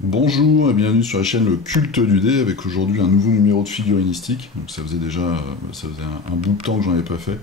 Bonjour et bienvenue sur la chaîne Le Culte du Dé avec aujourd'hui un nouveau numéro de figurinistique. Donc ça faisait déjà un bout de temps que j'en avais pas fait.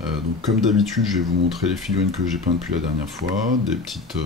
Donc comme d'habitude je vais vous montrer les figurines que j'ai peintes depuis la dernière fois, des petites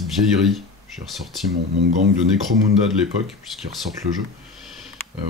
vieilleries. J'ai ressorti mon gang de Necromunda de l'époque puisqu'ils ressortent le jeu.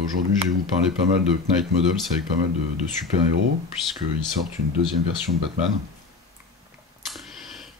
Aujourd'hui je vais vous parler pas mal de Knight Models avec pas mal de super-héros puisqu'ils sortent une deuxième version de Batman.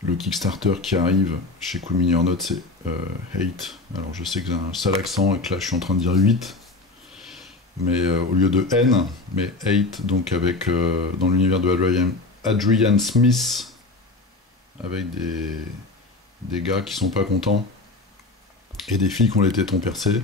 Le Kickstarter qui arrive chez Cool Mini or Not, c'est Hate. Alors je sais que j'ai un sale accent et que là je suis en train de dire 8, mais au lieu de N, mais Hate, donc avec dans l'univers de Adrian Smith, avec des gars qui sont pas contents et des filles qui ont les tétons percés.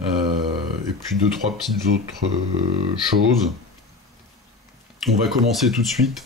Et puis deux, trois petites autres choses. On va commencer tout de suite.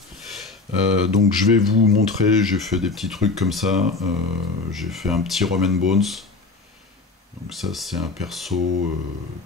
Donc je vais vous montrer, j'ai fait des petits trucs comme ça, j'ai fait un petit Roman Bones, donc ça c'est un perso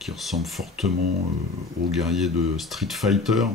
qui ressemble fortement au guerrier de Street Fighter,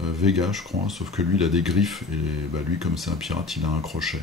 Vega je crois, sauf que lui il a des griffes, et bah, lui comme c'est un pirate il a un crochet.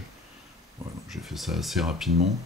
Voilà, donc j'ai fait ça assez rapidement.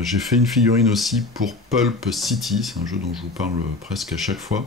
J'ai fait une figurine aussi pour Pulp City, c'est un jeu dont je vous parle presque à chaque fois,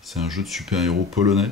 c'est un jeu de super-héros polonais.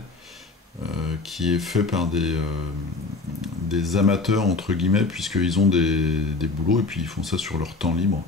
Qui est fait par des amateurs entre guillemets puisqu'ils ont des boulots et puis ils font ça sur leur temps libre.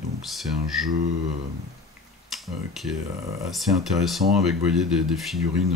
Donc c'est un jeu qui est assez intéressant avec, vous voyez, des figurines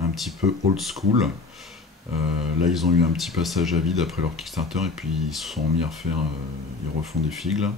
un petit peu old school. Là ils ont eu un petit passage à vide après leur Kickstarter et puis ils se sont mis à refaire, ils refont des figues.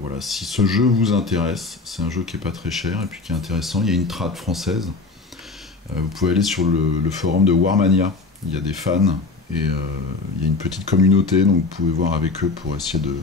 Voilà, si ce jeu vous intéresse, c'est un jeu qui est pas très cher et puis qui est intéressant. Il y a une trad française. Vous pouvez aller sur le forum de Warmania, il y a des fans et il y a une petite communauté, donc vous pouvez voir avec eux pour essayer de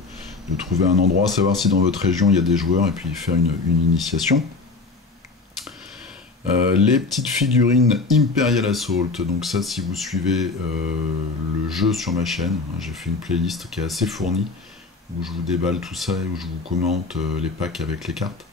trouver un endroit, savoir si dans votre région il y a des joueurs et puis faire une initiation. Les petites figurines Imperial Assault, donc ça si vous suivez le jeu sur ma chaîne, j'ai fait une playlist qui est assez fournie, où je vous déballe tout ça et où je vous commente les packs avec les cartes.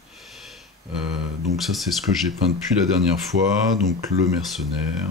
Donc ça c'est ce que j'ai peint depuis la dernière fois, donc le mercenaire,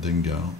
Dengar,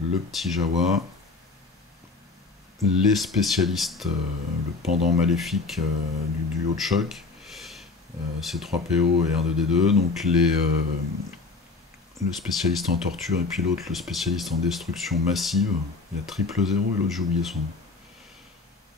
le petit Jawa, les spécialistes, le pendant maléfique du duo de choc, C3PO et R2D2, donc le spécialiste en torture et puis l'autre le spécialiste en destruction massive, il y a Triple Zéro et l'autre j'ai oublié son nom.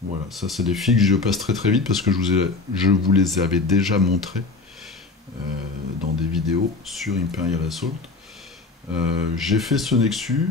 Voilà, ça c'est des figues, je passe très très vite parce que je vous les avais déjà montrées dans des vidéos sur Imperial Assault. J'ai fait ce Nexus,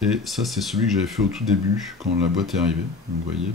et ça c'est celui que j'avais fait au tout début quand la boîte est arrivée. Donc vous voyez,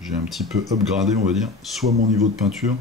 j'ai un petit peu upgradé, on va dire, soit mon niveau de peinture,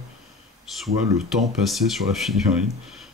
soit le temps passé sur la figurine.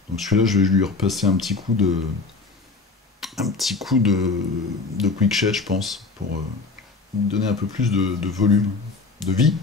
Donc celui-là je vais lui repasser un petit coup de quick shed, je pense, pour donner un peu plus de volume, de vie.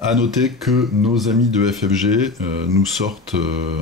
A noter que nos amis de FFG nous sortent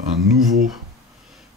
un nouveau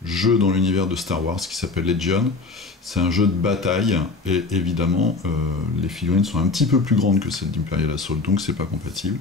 jeu dans l'univers de Star Wars qui s'appelle Legion. C'est un jeu de bataille et évidemment les figurines sont un petit peu plus grandes que celles d'Imperial Assault, donc c'est pas compatible.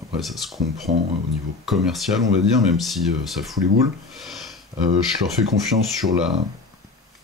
Après ça se comprend au niveau commercial on va dire, même si ça fout les boules. Je leur fais confiance sur la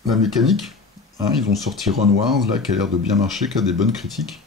mécanique. Hein, ils ont sorti Run Wars là qui a l'air de bien marcher, qui a des bonnes critiques.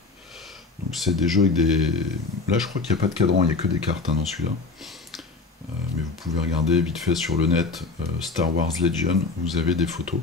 Donc c'est des jeux avec des... Là je crois qu'il n'y a pas de cadran, il n'y a que des cartes dans celui-là. Mais vous pouvez regarder vite fait sur le net, Star Wars Legion, vous avez des photos.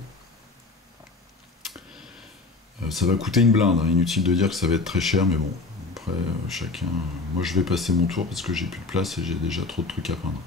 Ça va coûter une blinde, hein. Inutile de dire que ça va être très cher, mais bon, après chacun... Moi je vais passer mon tour parce que j'ai plus de place et j'ai déjà trop de trucs à peindre.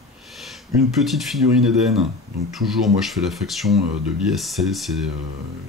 Une petite figurine Eden, donc toujours moi je fais la faction de l'ISC, c'est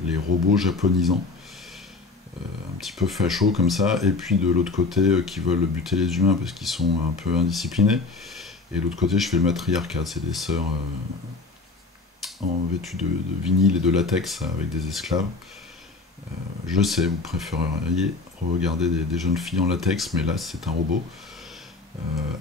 les robots japonisants. Un petit peu facho comme ça, et puis de l'autre côté qui veulent buter les humains parce qu'ils sont un peu indisciplinés. Et de l'autre côté je fais le matriarcat, c'est des sœurs en vêtues de vinyle et de latex avec des esclaves. Je sais, vous préféreriez regarder des jeunes filles en latex, mais là c'est un robot.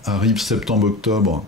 Arrive septembre-octobre,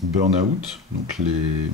Burnout, donc les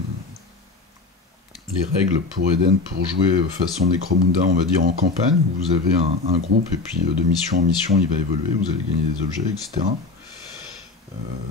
règles pour Eden pour jouer façon Necromunda, on va dire en campagne. Vous avez un groupe et puis de mission en mission il va évoluer, vous allez gagner des objets, etc.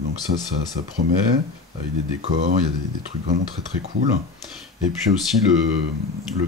Donc ça promet, avec des décors, il y a des trucs vraiment très très cool. Et puis aussi le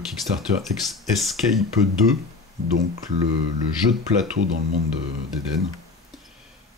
Kickstarter Escape 2, donc le jeu de plateau dans le monde d'Eden,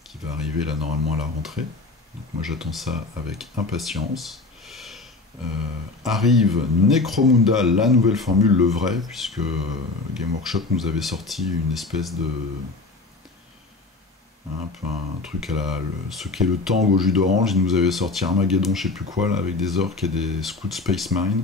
qui va arriver là normalement à la rentrée. Donc moi j'attends ça avec impatience. Arrive Necromunda, la nouvelle formule, le vrai, puisque Game Workshop nous avait sorti une espèce de... un peu un truc à ce qu'est le Tang au jus d'orange. Il nous avait sorti Armageddon, je sais plus quoi, là, avec des orques et des scouts Space Marine,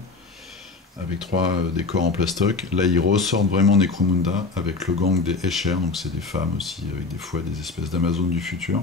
avec 3 décors en plastoc. Là, ils ressortent vraiment Necromunda avec le gang des Escher, donc c'est des femmes aussi, avec des fois des espèces d'Amazones du futur.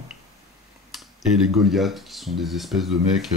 Et les Goliaths, qui sont des espèces de mecs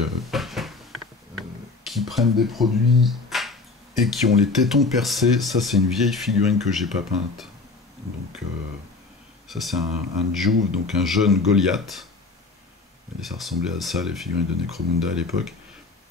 qui prennent des produits et qui ont les tétons percés. Ça, c'est une vieille figurine que j'ai pas peinte. Donc, ça, c'est un Juve, donc un jeune Goliath. Et ça ressemblait à ça, les figurines de Necromunda à l'époque.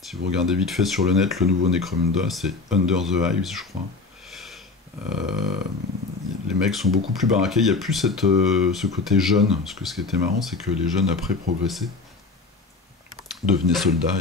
Si vous regardez vite fait sur le net, le nouveau Necromunda, c'est Under the Hives, je crois. Les mecs sont beaucoup plus baraqués. Il n'y a plus ce côté jeune. Parce que ce qui était marrant, c'est que les jeunes, après, progressaient, devenaient soldats.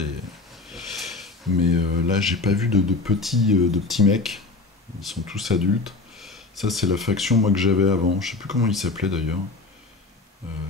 Mais là, j'ai pas vu de petits mecs. Ils sont tous adultes. Ça, c'est la faction moi que j'avais avant. Je sais plus comment ils s'appelaient d'ailleurs.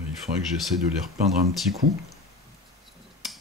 Il faudrait que j'essaye de les repeindre un petit coup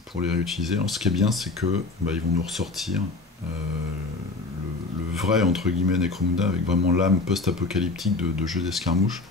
pour les réutiliser. Alors, ce qui est bien, c'est que ils vont nous ressortir le vrai entre guillemets Necromunda avec vraiment l'âme post-apocalyptique de jeux d'escarmouche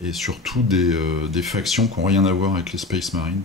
et surtout des factions qui n'ont rien à voir avec les Space Marines.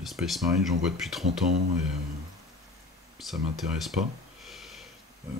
Les Space Marines, j'en vois depuis 30 ans et ça m'intéresse pas.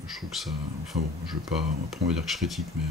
Je trouve que ça... Enfin bon, je vais pas... Après on va dire que je critique, mais...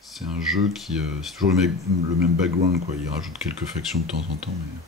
c'est un jeu qui... c'est toujours le même background, quoi. Il rajoute quelques factions de temps en temps, mais...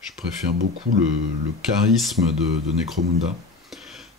Je préfère beaucoup le charisme de Necromunda.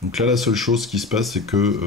Donc là, la seule chose qui se passe, c'est que...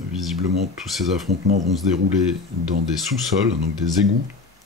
visiblement, tous ces affrontements vont se dérouler dans des sous-sols, donc des égouts,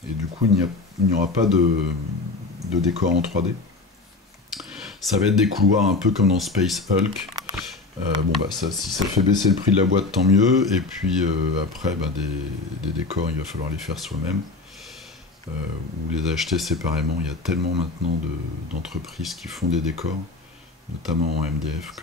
et du coup, il n'y aura pas de décor en 3D. Ça va être des couloirs un peu comme dans Space Hulk. Si ça fait baisser le prix de la boîte, tant mieux. Et puis après, des décors, il va falloir les faire soi-même. Ou les acheter séparément. Il y a tellement maintenant d'entreprises qui font des décors, notamment en MDF,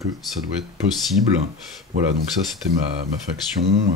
que ça doit être possible. Voilà, donc ça c'était ma faction.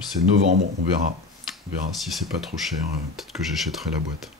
C'est novembre, on verra. On verra si c'est pas trop cher, peut-être que j'achèterai la boîte.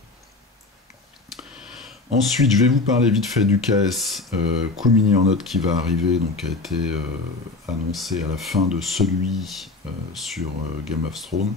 Ensuite, je vais vous parler vite fait du KS Cool Mini en note qui va arriver, donc qui a été annoncé à la fin de celui sur Game of Thrones.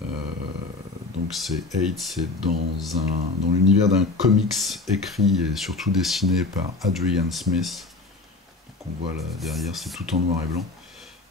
Donc c'est 8, c'est dans l'univers d'un comics écrit et surtout dessiné par Adrian Smith. Donc on voit là derrière, c'est tout en noir et blanc,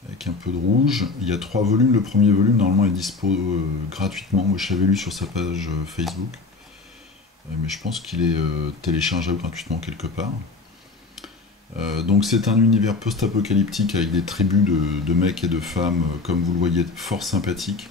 avec un peu de rouge. Il y a 3 volumes, le premier volume normalement est dispo gratuitement, moi je l'avais lu sur sa page Facebook. Mais je pense qu'il est téléchargeable gratuitement quelque part. Donc c'est un univers post-apocalyptique avec des tribus de mecs et de femmes, comme vous le voyez, fort sympathiques,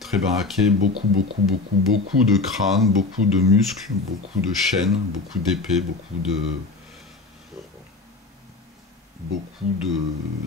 très baraqués, beaucoup de crânes, beaucoup de muscles, beaucoup de chaînes, beaucoup d'épées,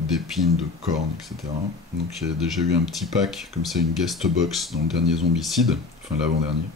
d'épines, de cornes, etc. Donc il y a déjà eu un petit pack, comme ça, une guest box dans le dernier Zombicide, enfin l'avant-dernier.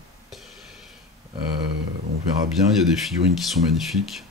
On verra bien, il y a des figurines qui sont magnifiques.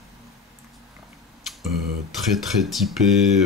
Très typé,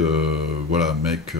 voilà, mec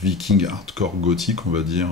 viking hardcore gothique, on va dire.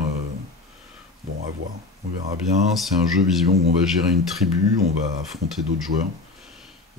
Bon, à voir, on verra bien. C'est un jeu visiblement où on va gérer une tribu, on va affronter d'autres joueurs.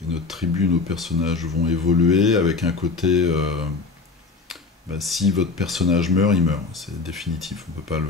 Et notre tribu, nos personnages vont évoluer avec un côté... si votre personnage meurt, il meurt. C'est définitif, on ne peut pas le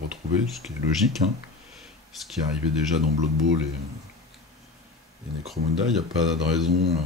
retrouver, ce qui est logique, hein. Ce qui est arrivé déjà dans Blood Bowl et Necromunda, il n'y a pas de raison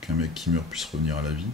qu'un mec qui meurt puisse revenir à la vie.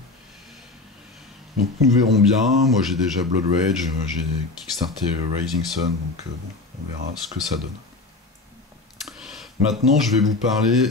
Donc nous verrons bien, moi j'ai déjà Blood Rage, j'ai kickstarté Rising Sun, donc on verra ce que ça donne. Maintenant je vais vous parler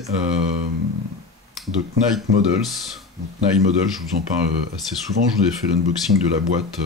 de Knight Models. Donc, Knight Models, je vous en parle assez souvent, je vous ai fait l'unboxing de la boîte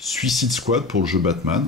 Suicide Squad pour le jeu Batman.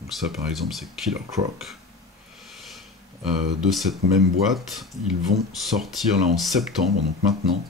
Donc ça par exemple c'est Killer Croc. De cette même boîte, ils vont sortir là en septembre, donc maintenant,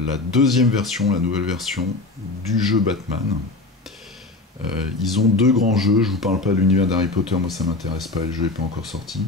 la deuxième version, la nouvelle version du jeu Batman. Ils ont 2 grands jeux, je vous parle pas de l'univers d'Harry Potter, moi ça m'intéresse pas, le jeu n'est pas encore sorti.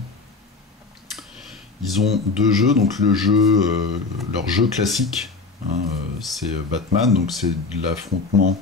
Ils ont deux jeux, donc le jeu, leur jeu classique, hein, c'est Batman, donc c'est de l'affrontement.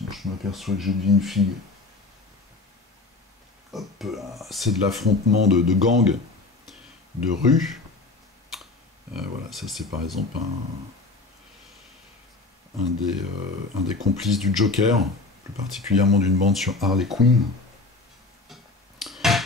Je m'aperçois que j'ai oublié une fille. Hop là, c'est de l'affrontement de gangs, de rue. Voilà, ça c'est par exemple un des complices du Joker, plus particulièrement d'une bande sur Harley Quinn.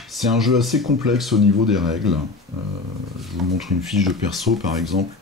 C'est un jeu assez complexe au niveau des règles. Je vous montre une fiche de perso par exemple.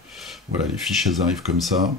Voilà, les fiches elles arrivent comme ça.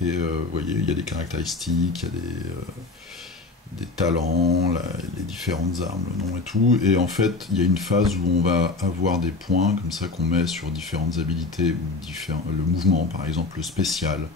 Et vous voyez, il y a des caractéristiques, il y a des talents, les différentes armes, le nom et tout. Et en fait, il y a une phase où on va avoir des points comme ça qu'on met sur différentes habilités, ou le mouvement par exemple, le spécial,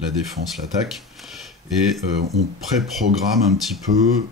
la défense, l'attaque. Et on pré-programme un petit peu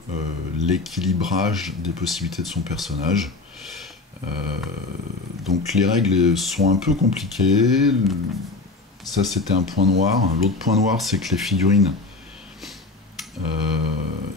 l'équilibrage des possibilités de son personnage. Donc les règles sont un peu compliquées. Ça c'était un point noir. L'autre point noir c'est que les figurines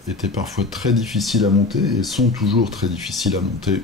étaient parfois très difficiles à monter et sont toujours très difficiles à monter,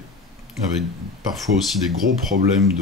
avec parfois aussi des gros problèmes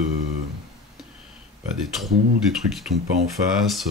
des trous, des trucs qui tombent pas en face.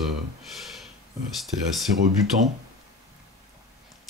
C'était assez rebutant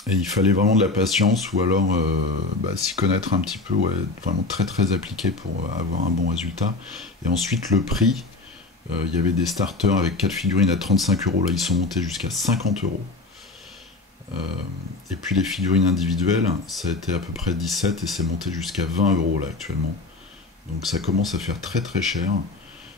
et il fallait vraiment de la patience ou alors s'y connaître un petit peu, ouais, vraiment très très appliqué pour avoir un bon résultat. Et ensuite le prix, il y avait des starters avec 4 figurines à 35€, là ils sont montés jusqu'à 50€. Et puis les figurines individuelles, ça a été à peu près 17 et c'est monté jusqu'à 20€ là actuellement. Donc ça commence à faire très très cher,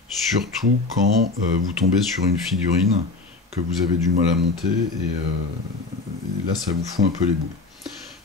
surtout quand vous tombez sur une figurine que vous avez du mal à monter et là ça vous fout un peu les boules.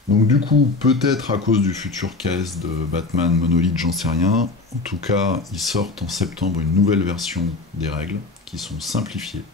Donc du coup, peut-être à cause du futur case de Batman Monolith, j'en sais rien. En tout cas, ils sortent en septembre une nouvelle version des règles qui sont simplifiées.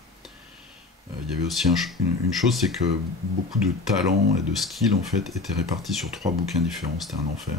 Il y avait aussi une chose, c'est que beaucoup de talents et de skills en fait étaient répartis sur 3 bouquins différents, c'était un enfer.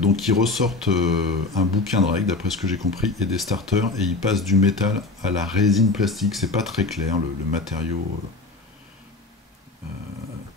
Donc ils ressortent un bouquin de règles, d'après ce que j'ai compris, et des starters, et ils passent du métal à la résine plastique. C'est pas très clair le matériau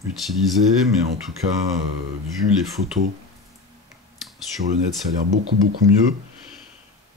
utilisé, mais en tout cas, vu les photos sur le net, ça a l'air beaucoup beaucoup mieux.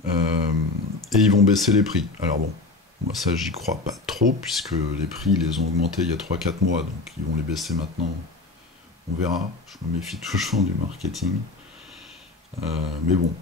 Et ils vont baisser les prix. Alors bon, moi ça j'y crois pas trop, puisque les prix ils les ont augmentés il y a 3-4 mois, donc ils vont les baisser maintenant. On verra, je me méfie toujours du marketing. Mais bon,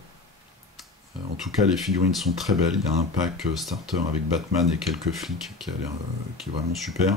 en tout cas les figurines sont très belles. Il y a un pack starter avec Batman et quelques flics qui est vraiment super.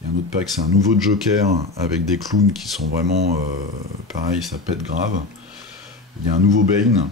Il y a un autre pack, c'est un nouveau Joker avec des clowns qui sont vraiment pareil, ça pète grave. Il y a un nouveau Bane.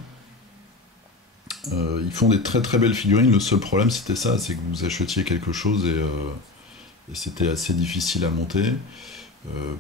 Ils font des très très belles figurines. Le seul problème c'était ça, c'est que vous achetiez quelque chose et c'était assez difficile à monter.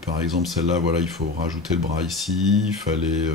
Par exemple celle-là, voilà, il faut rajouter le bras ici, il fallait...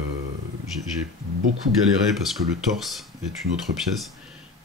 j'ai beaucoup galéré parce que le torse est une autre pièce,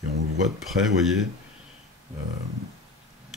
et on le voit de près, vous voyez.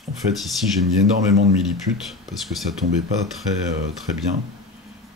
En fait ici j'ai mis énormément de milliputes, parce que ça tombait pas très bien.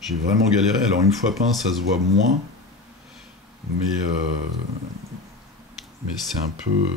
J'ai vraiment galéré, alors une fois peint ça se voit moins, mais c'est un peu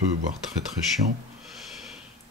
voire très très chiant.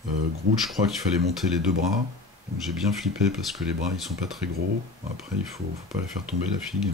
Groot, je crois qu'il fallait monter les 2 bras. Donc j'ai bien flippé parce que les bras ils sont pas très gros. Après il faut pas la faire tomber la figue.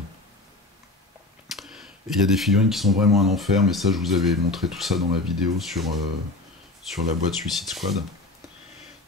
Et il y a des figurines qui sont vraiment un enfer, mais ça je vous avais montré tout ça dans la vidéo sur la boîte Suicide Squad.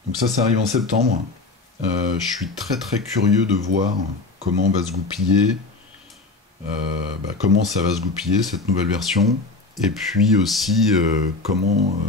Donc ça arrive en septembre. Je suis très très curieux de voir comment va se goupiller, comment ça va se goupiller cette nouvelle version. Et puis aussi comment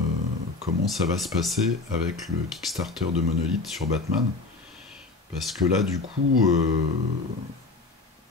ça va se passer avec le Kickstarter de Monolith sur Batman. Parce que là, du coup,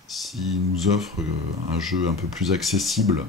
s'ils nous offrent un jeu un peu plus accessible,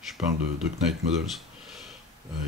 je parle de Knight Models,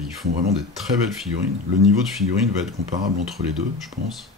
ils font vraiment des très belles figurines. Le niveau de figurines va être comparable entre les deux, je pense.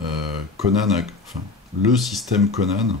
Le système Conan,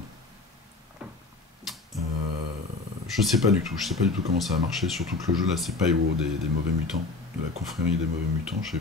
je sais pas du tout comment ça va marcher, surtout que le jeu là c'est pas Hero des mauvais mutants, de la confrérie des mauvais mutants, j'ai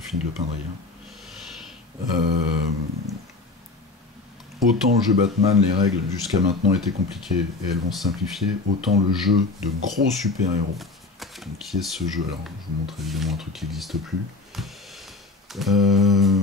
fini de le peindre hier. Autant le jeu Batman, les règles jusqu'à maintenant étaient compliquées et elles vont se simplifier, autant le jeu de gros super-héros, qui est ce jeu, alors je vous montre évidemment un truc qui n'existe plus. Le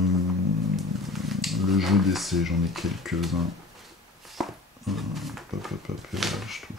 jeu d'essai, j'en ai quelques-uns. Je trouve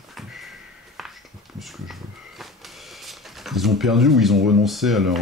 plus ce que je veux. Ils ont perdu ou ils ont renoncé à leur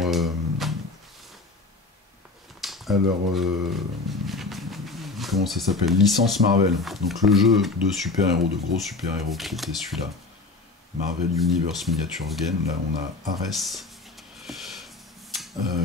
comment ça s'appelle, licence Marvel. Donc le jeu de super-héros, de gros super-héros qui était celui-là, Marvel Universe Miniatures Game. Là on a Ares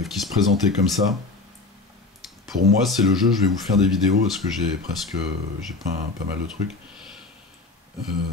qui se présentait comme ça. Pour moi c'est le jeu, je vais vous faire des vidéos parce que j'ai pas mal de trucs.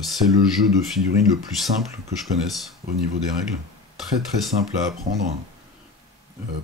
C'est le jeu de figurines le plus simple que je connaisse au niveau des règles. Très très simple à apprendre.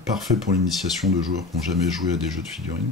Parfait pour l'initiation de joueurs qui n'ont jamais joué à des jeux de figurines.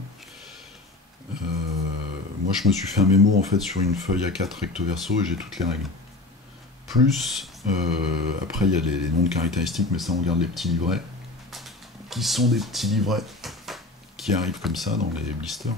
Moi je me suis fait un mémo en fait sur une feuille A4 recto verso et j'ai toutes les règles. Plus, après il y a les noms de caractéristiques, mais ça on regarde les petits livrets, qui sont des petits livrets qui arrivent comme ça dans les blisters.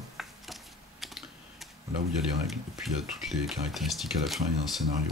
Là où il y a les règles, et puis il y a toutes les caractéristiques à la fin, il y a un scénario.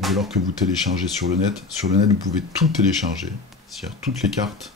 Ou alors que vous téléchargez sur le net. Sur le net vous pouvez tout télécharger, c'est-à-dire toutes les cartes,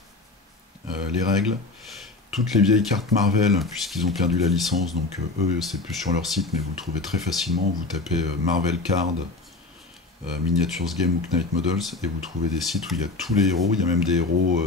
les règles, toutes les vieilles cartes Marvel, puisqu'ils ont perdu la licence, donc eux c'est plus sur leur site, mais vous le trouvez très facilement, vous tapez Marvel Card, Miniatures Game ou Knight Models, et vous trouvez des sites où il y a tous les héros, il y a même des héros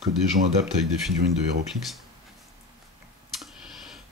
que des gens adaptent avec des figurines de HeroClix.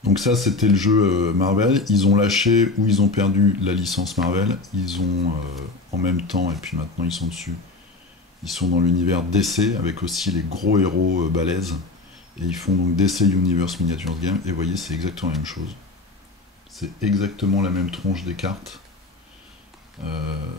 Donc ça c'était le jeu Marvel, ils ont lâché ou ils ont perdu la licence Marvel, ils ont en même temps, et puis maintenant ils sont dessus, ils sont dans l'univers DC, avec aussi les gros héros balèzes, et ils font donc DC Universe Miniatures Game, et vous voyez c'est exactement la même chose. C'est exactement la même tronche des cartes.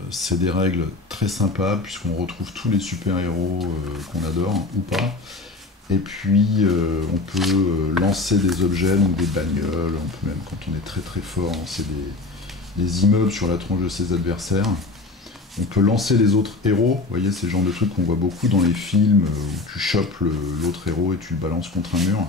C'est des règles très sympas, puisqu'on retrouve tous les super-héros qu'on adore, ou pas. Et puis on peut lancer des objets, donc des bagnoles, on peut même, quand on est très très fort, lancer des immeubles sur la tronche de ses adversaires. On peut lancer les autres héros, vous voyez, c'est le genre de trucs qu'on voit beaucoup dans les films, où tu chopes l'autre héros et tu le balances contre un mur.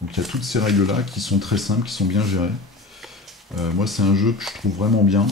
Donc il y a toutes ces règles-là qui sont très simples, qui sont bien gérées. Moi c'est un jeu que je trouve vraiment bien.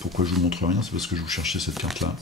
Pourquoi je vous montre rien, c'est parce que je vous cherchais cette carte-là.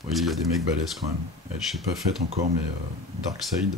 Vous voyez, il y a des mecs balèzes quand même. Elle, je sais pas faite encore, mais Darkseid.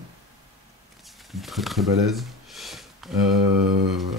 Très très balèze.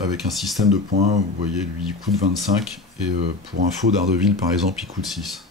Avec un système de points, vous voyez, lui il coûte 25, et pour info, Daredevil par exemple, il coûte 6.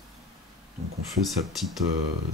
Donc on fait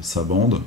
sa bande.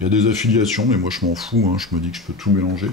Il y a des affiliations, mais moi je m'en fous, hein, je me dis que je peux tout mélanger.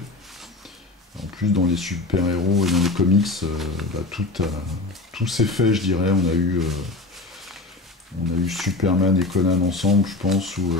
En plus, dans les super-héros et dans les comics, tout s'est fait, je dirais. On a eu Superman et Conan ensemble, je pense, ou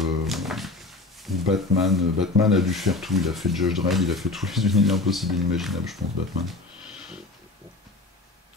Batman. Batman a dû faire tout. Il a fait Judge Dredd, il a fait tous les univers possibles et inimaginables, je pense, Batman.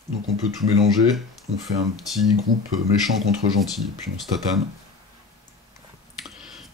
Donc on peut tout mélanger. On fait un petit groupe méchant contre gentil, et puis on se tatane.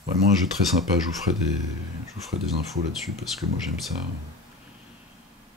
Vraiment un jeu très sympa. Je vous ferai des infos là-dessus, parce que moi j'aime ça.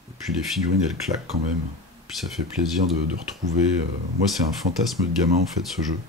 Et puis les figurines, elles claquent quand même. Puis ça fait plaisir de retrouver... Moi, c'est un fantasme de gamin, en fait, ce jeu.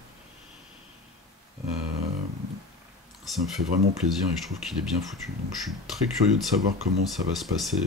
Ça me fait vraiment plaisir et je trouve qu'il est bien foutu. Donc je suis très curieux de savoir comment ça va se passer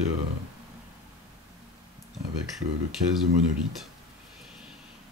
avec le KS de Monolith.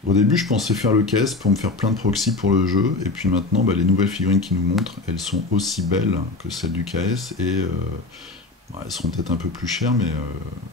Au début, je pensais faire le KS pour me faire plein de proxys pour le jeu. Et puis maintenant, les nouvelles figurines qu'ils nous montrent, elles sont aussi belles que celles du KS. Et... elles seront peut-être un peu plus chères, mais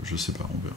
je sais pas, on verra.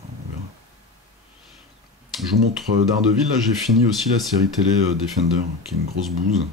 Je vous montre Daredevil, là j'ai fini aussi la série télé Defender, qui est une grosse bouse.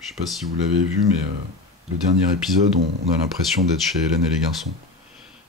Je sais pas si vous l'avez vu, mais le dernier épisode, on a l'impression d'être chez Hélène et les garçons.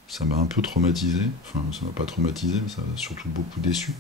Ça m'a un peu traumatisé, enfin ça m'a pas traumatisé, mais ça m'a surtout beaucoup déçu.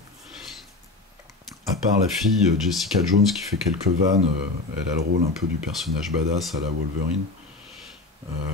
À part la fille Jessica Jones qui fait quelques vannes, elle a le rôle un peu du personnage badass à la Wolverine.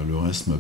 Le reste m'a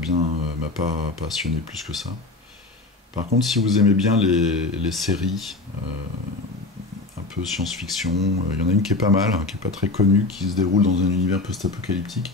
pas passionné plus que ça. Par contre, si vous aimez bien les séries un peu science-fiction, il y en a une qui est pas mal, qui est pas très connue, qui se déroule dans un univers post-apocalyptique,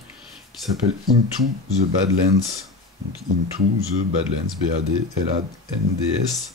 qui s'appelle Into the Badlands. Donc Into the Badlands, B-A-D-L-A-N-D-S.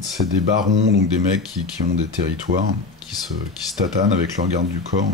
C'est des barons, donc des mecs qui ont des territoires, qui se tatanent avec leur garde du corps.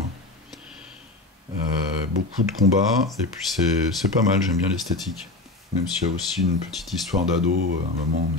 Beaucoup de combats, et puis c'est pas mal, j'aime bien l'esthétique. Même s'il y a aussi une petite histoire d'ado à un moment,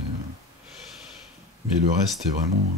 mais le reste est vraiment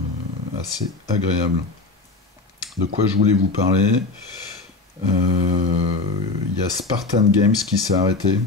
assez agréable. De quoi je voulais vous parler? Il y a Spartan Games qui s'est arrêté.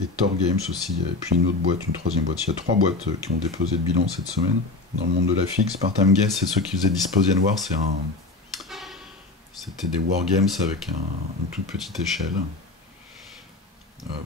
Et Thor Games aussi, et puis une autre boîte, une troisième boîte. Il y a 3 boîtes qui ont déposé le bilan cette semaine. Dans le monde de la fixe, Part-Time Games, c'est ceux qui faisaient Disposian War, c'était des wargames avec une toute petite échelle.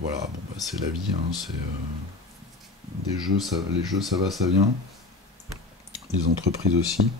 Voilà, bon, bah, c'est la vie, hein, c'est des jeux, les jeux ça va, ça vient. Les entreprises aussi.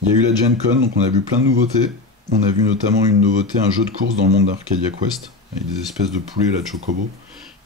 Il y a eu la Gen Con, donc on a vu plein de nouveautés. On a vu notamment une nouveauté, un jeu de course dans le monde d'Arcadia Quest, avec des espèces de poulets, la Chocobo.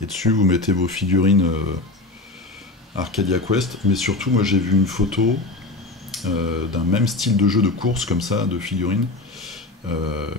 Et dessus, vous mettez vos figurines Arcadia Quest. Mais surtout, moi j'ai vu une photo d'un même style de jeu de course, comme ça, de figurines,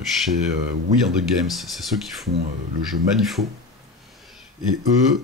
chez Weird Games. C'est ceux qui font le jeu Malifaux. Et eux,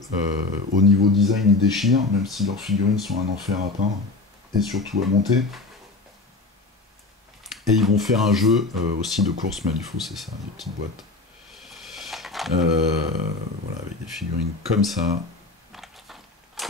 au niveau design, ils déchirent, même si leurs figurines sont un enfer à peindre, et surtout à monter. Et ils vont faire un jeu aussi de course Malifaux, c'est ça, des petites boîtes. Voilà, avec des figurines comme ça.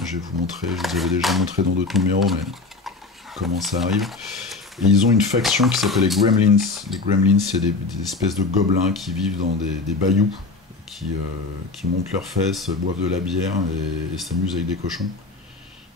Je vais vous montrer, je vous avais déjà montré dans d'autres numéros, mais comment ça arrive. Et ils ont une faction qui s'appelle les Gremlins. Les Gremlins, c'est des espèces de gobelins qui vivent dans des bayous, qui montent leurs fesses, boivent de la bière et s'amusent avec des cochons.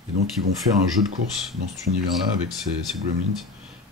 Et donc ils vont faire un jeu de course dans cet univers-là avec ces Gremlins.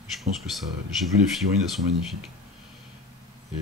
Je pense que ça... J'ai vu les figurines, elles sont magnifiques. Et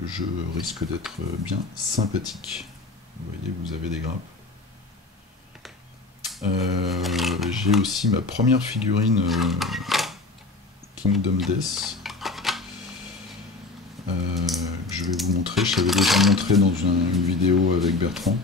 le jeu risque d'être bien sympathique. Vous voyez, vous avez des grappes. J'ai aussi ma première figurine Kingdom Death. Je vais vous montrer, je t'avais déjà montré dans une vidéo avec Bertrand.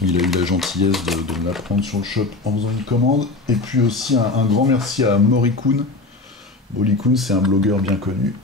Il a eu la gentillesse de me la prendre sur le shop en faisant une commande. Et puis aussi un grand merci à Morikun. Morikun, c'est un blogueur bien connu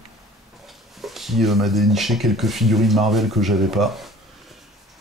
qui m'a déniché quelques figurines Marvel que j'avais pas,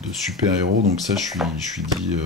de super-héros. Donc ça, je lui dis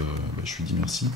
merci.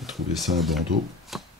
J'ai trouvé ça à Bordeaux.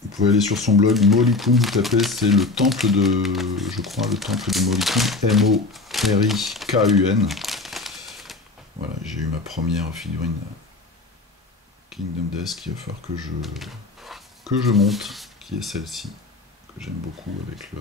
Vous pouvez aller sur son blog Morikun, vous tapez, c'est le temple de, je crois, le temple de Morikun, M-O-R-I-K-U-N. Voilà, j'ai eu ma première figurine Kingdom Death qu'il va falloir que je monte, qui est celle-ci, que j'aime beaucoup avec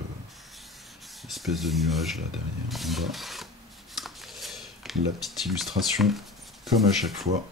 l'espèce de nuage là derrière, en bas. La petite illustration, comme à chaque fois.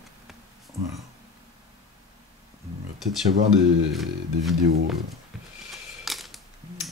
Voilà. Il va peut-être y avoir des vidéos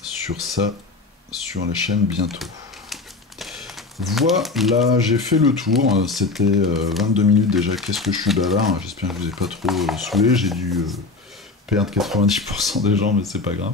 sur ça sur la chaîne bientôt. Voilà, j'ai fait le tour. C'était 22 minutes déjà. Qu'est-ce que je suis bavard. J'espère que je vous ai pas trop saoulé. J'ai dû perdre 90% des gens, mais c'est pas grave.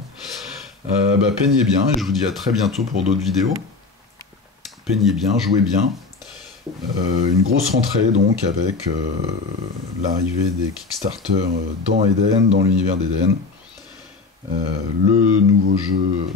Peignez bien et je vous dis à très bientôt pour d'autres vidéos. Peignez bien, jouez bien. Une grosse rentrée donc avec l'arrivée des Kickstarter dans Eden, dans l'univers d'Eden. Le nouveau jeu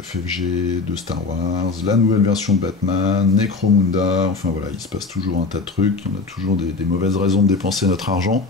FFG de Star Wars, la nouvelle version de Batman, Necromunda, enfin voilà, il se passe toujours un tas de trucs, on a toujours des mauvaises raisons de dépenser notre argent.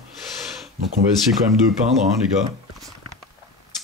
Donc on va essayer quand même de peindre, hein, les gars.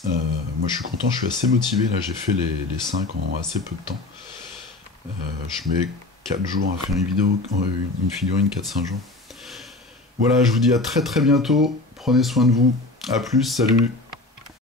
Moi je suis content, je suis assez motivé, là j'ai fait les 5 en assez peu de temps. Je mets 4 jours à faire une figurine, 4-5 jours. Voilà, je vous dis à très très bientôt, prenez soin de vous, à plus, salut.